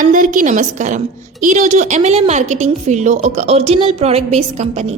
అందరికీ నమస్కారం. ఈరోజు MLM మార్కెటింగ్ ఫీల్డ్లో ఒక ఒరిజినల్ ప్రోడక్ట్ బేస్డ్ కంపెనీ.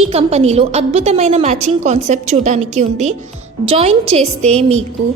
ఈ కంపెనీలో అద్భుతమైన మ్యాచింగ్ కాన్సెప్ట్ చూడడానికి ఉంది. జాయిన్ చేస్తే మీకు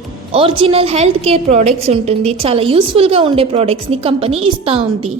ఒరిజినల్ హెల్త్ కేర్ ప్రోడక్ట్స్ ఉంటుంది. చాలా యూస్ఫుల్గా ఉండే ప్రోడక్ట్స్ని కంపెనీ ఇస్తూ ఉంది.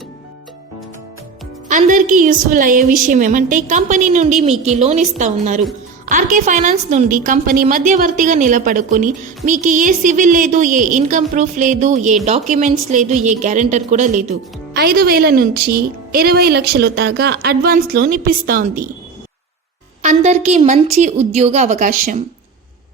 అందరికీ యూస్ఫుల్ అయ్యే విషయం ఏమంటే కంపెనీ నుండి మీకు లోన్ ఇస్తూ ఉన్నారు. ఆర్కే ఫైనాన్స్ నుండి కంపెనీ మధ్యవర్తిగా నిలబడుకొని మీకు ఏ సివిల్ లేదు, ఏ ఇన్కమ్ ప్రూఫ్ లేదు, ఏ డాక్యుమెంట్స్ లేదు, ఏ గ్యారెంటర్ కూడా లేదు. 5,000 నుంచి 20 లక్షలు దాకా అడ్వాన్స్ లోన్ ఇప్పిస్తూ ఉంది. అందరికీ మంచి ఉద్యోగ అవకాశం.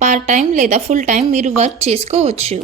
పార్ట్ టైం లేదా ఫుల్ టైం మీరు వర్క్ చేసుకోవచ్చు.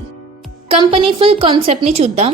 కంపెనీ ఫుల్ కాన్సెప్ట్ని చూద్దాం.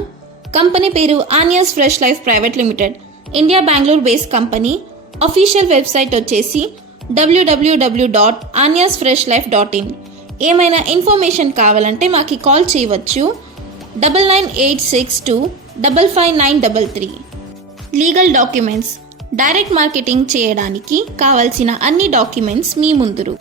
కంపెనీ పేరు Anyas fresh life private limited. India Bengaluru based company. Official website వచ్చేసి www.anyasfreshlife.in. ఏమైనా ఇన్ఫర్మేషన్ కావాలంటే మాకు కాల్ చేయవచ్చు 9986255933. Legal documents. డైరెక్ట్ మార్కెటింగ్ చేయడానికి కావాల్సిన అన్ని డాక్యుమెంట్స్ మీ ముందురు.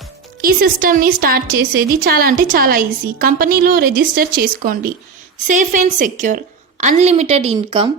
ఈ సిస్టమ్ని స్టార్ట్ చేసేది చాలా ఈజీ. కంపెనీలో రిజిస్టర్ చేసుకోండి. Safe and secure, unlimited income,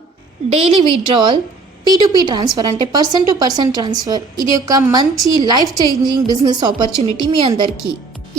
daily withdrawal, P2P transfer అంటే పర్సన్ టు పర్సన్ ట్రాన్స్ఫర్. ఇది ఒక మంచి లైఫ్ చేంజింగ్ బిజినెస్ ఆపర్చునిటీ మీ అందరికీ.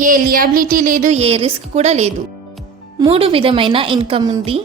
ఏ లియాబిలిటీ లేదు, ఏ రిస్క్ కూడా లేదు. 3 విధమైన ఇన్కమ్ ఉంది.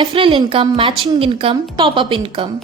Referral income, matching income, top-up income.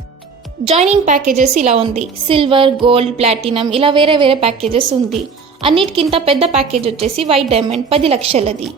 Joining packages ఇలా ఉంది. సిల్వర్, గోల్డ్, ప్లాటినం ఇలా వేరే ప్యాకేజెస్ ఉంది. అన్నిటికింత పెద్ద ప్యాకేజ్ వచ్చేసి వైట్ డైమండ్ 10 లక్షలది.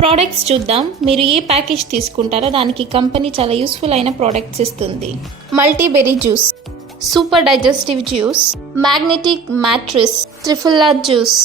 ప్రోడక్ట్స్ చూద్దాం. మీరు ఏ ప్యాకేజ్ తీసుకుంటారో దానికి కంపెనీ చాలా యూస్ఫుల్ అయిన ప్రోడక్ట్స్ ఇస్తుంది. Multiberry juice, super digestive juice, magnetic mattress, triphala juice,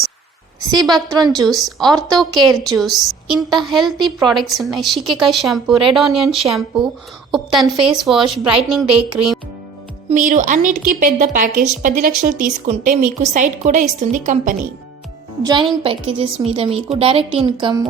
sea buckthorn juice, ortho care juice. ఇంత హెల్తీ ప్రోడక్ట్స్ ఉన్నాయి. Shikakai shampoo, red onion shampoo, ubtan face wash, brightening day cream. మీరు అన్నిటికీ పెద్ద ప్యాకేజ్ 10 లక్షలు తీసుకుంటే మీకు సైట్ కూడా ఇస్తుంది కంపెనీ. జాయినింగ్ ప్యాకేజెస్ మీద మీకు direct income,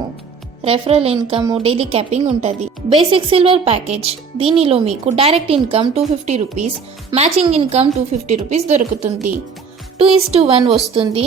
referral income, daily capping ఉంటుంది. Basic silver package. దీనిలో మీకు direct income 250 rupees, matching income 250 rupees దొరుకుతుంది. 2:1 వస్తుంది.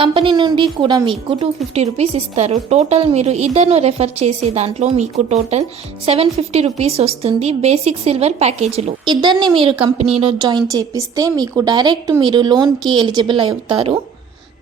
కంపెనీ నుండి కూడా మీకు 250 రూపీస్ ఇస్తారు. టోటల్ మీరు ఇద్దరును రెఫర్ చేసే దాంట్లో మీకు టోటల్ 750 రూపీస్ వస్తుంది బేసిక్ సిల్వర్ ప్యాకేజ్లో. ఇద్దరిని మీరు కంపెనీలో జాయిన్ చేపిస్తే మీకు డైరెక్ట్ మీరు లోన్కి ఎలిజిబుల్ అవుతారు.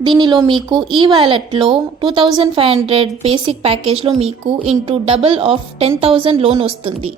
దీనిలో మీకు ఈ వ్యాలెట్లో 2500 బేసిక్ ప్యాకేజ్లో మీకు ఇంటూ డబుల్ ఆఫ్ 10,000 లోన్ వస్తుంది.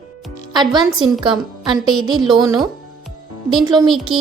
అడ్వాన్స్ ఇన్కమ్ అంటే ఇది లోను. దీంట్లో మీకు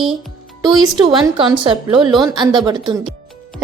2:1 కాన్సెప్ట్లో లోన్ అందబడుతుంది.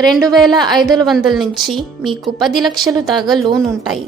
2,500 నుంచి మీకు 10 లక్షలు దాకా లోన్ ఉంటాయి.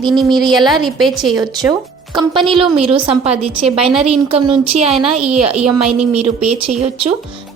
దీన్ని మీరు ఎలా రీపే చేయొచ్చో కంపెనీలో మీరు సంపాదించే బైనరీ ఇన్కమ్ నుంచి అయినా ఈ ఈఎంఐని మీరు పే చేయొచ్చు.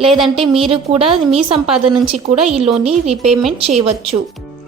లేదంటే మీరు కూడా మీ సంపాదన నుంచి కూడా ఈ లోన్ని రీపేమెంట్ చేయవచ్చు.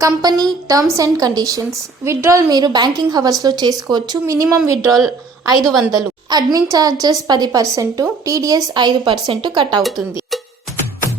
Company terms and conditions. Withdrawal మీరు బ్యాంకింగ్ హవర్స్లో చేసుకోవచ్చు. Minimum withdrawal 500. Admin charges 10%, TDS 5% cut అవుతుంది.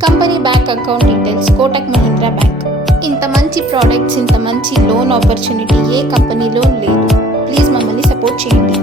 Company bank account details Kotak Mahindra bank. ఇంత మంచి ప్రోడక్ట్స్, ఇంత మంచి లోన్ ఆపర్చునిటీ ఏ కంపెనీలో లేదు. ప్లీజ్ మమ్మల్ని సపోర్ట్ చేయండి.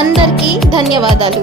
అందరికీ ధన్యవాదాలు.